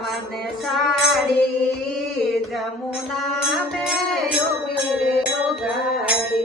मन साड़ी जमुना में उभी रे गाड़ी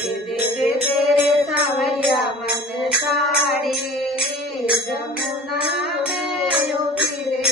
दे दे दे दे रे सावरिया मन साड़ी जमुना में उभी रे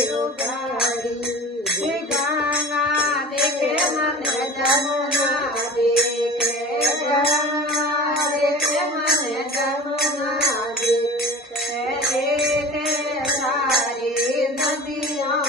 गाड़ी गंगा देखे मन जमुना देखे गंगा देखे मन जमुना देखे सारी नदियाँ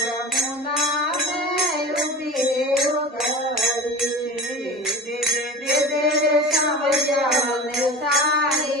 जमुना में उभी रे गाड़ी दे दे दे दे सावरिया मन साड़ी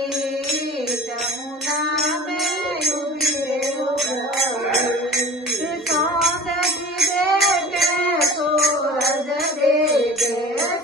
जमुना में उभी रे गाड़ी सौंदर्य देखे सूरज देखे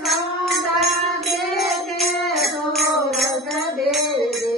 सौंदर्य देखे सूरज देखे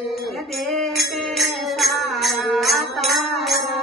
सारा तारा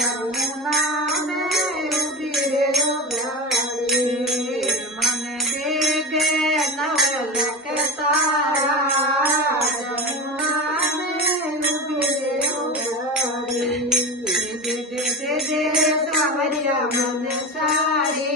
जमुना में उभी रे गाड़ी मन देखे नवलख तारा जमुना में उभी रे गाड़ी दे दे दे सावरिया मन साड़ी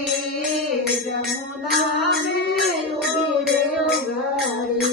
जमुना में उभी रे गाड़ी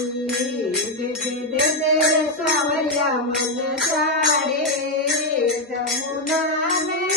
दे दे दे सावरिया मन साड़ी जमुना में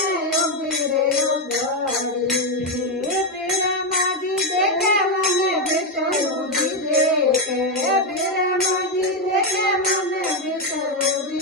उभी रे गाड़ी बिरमाजी देखे मन बिसरूजी देखे बिरमाजी देखे मन बिसरूजी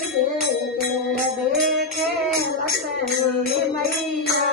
देखे लक्ष्मी मैया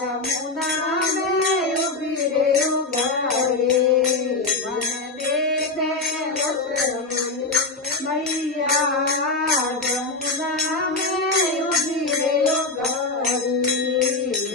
जमुना में उभी रे गाड़ी मन देखे लक्ष्मी मैया जमुना में उभी रे गाड़ी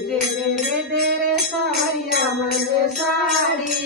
दे दे दे रे सावरिया मन साड़ी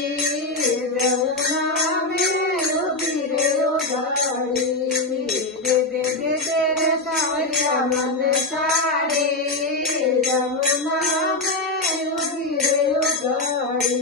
जमुना में उभी रे गाड़ी दे दे दे रे सावरिया मन साड़ी जमुना में उभी रे गाड़ी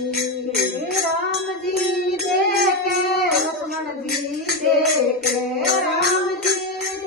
राम जी देखे लक्ष्मण जी देखे राम जी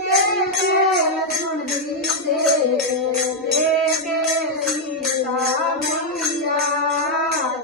देखे लक्ष्मण जी देखे देखे सीता मैया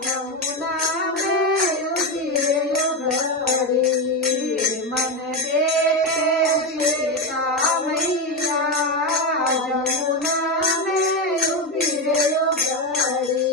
जमुना में उभी रे गाड़ी मन देखे सीता मैया जमुना में उभी रे गाड़ी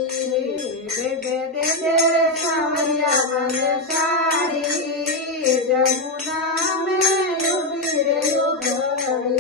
दे दे दे दे सावरिया मन साड़ी जमुना में उभी रे गाड़ी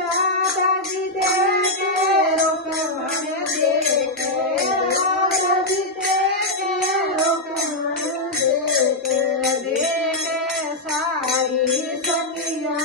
राधा जी देखे रुक्मण देखे राधा जी देखे रुक्मण देखे देखे सारी सखिया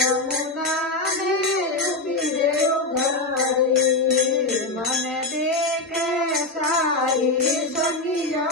जमुना में उभी रे गाड़ी मन देखे सारी सखिया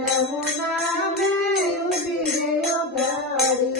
जमुना में उभी रे गाड़ी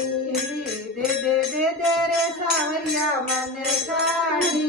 दे दे दे रे सावरिया मन साड़ी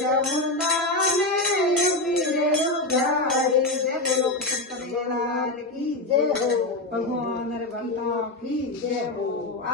जमुना में उभी रे गाड़ी जय बोलो कृष्ण कन्हैया की जय हो भगवान रे बंता की जय हो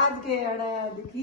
आज के अड़द की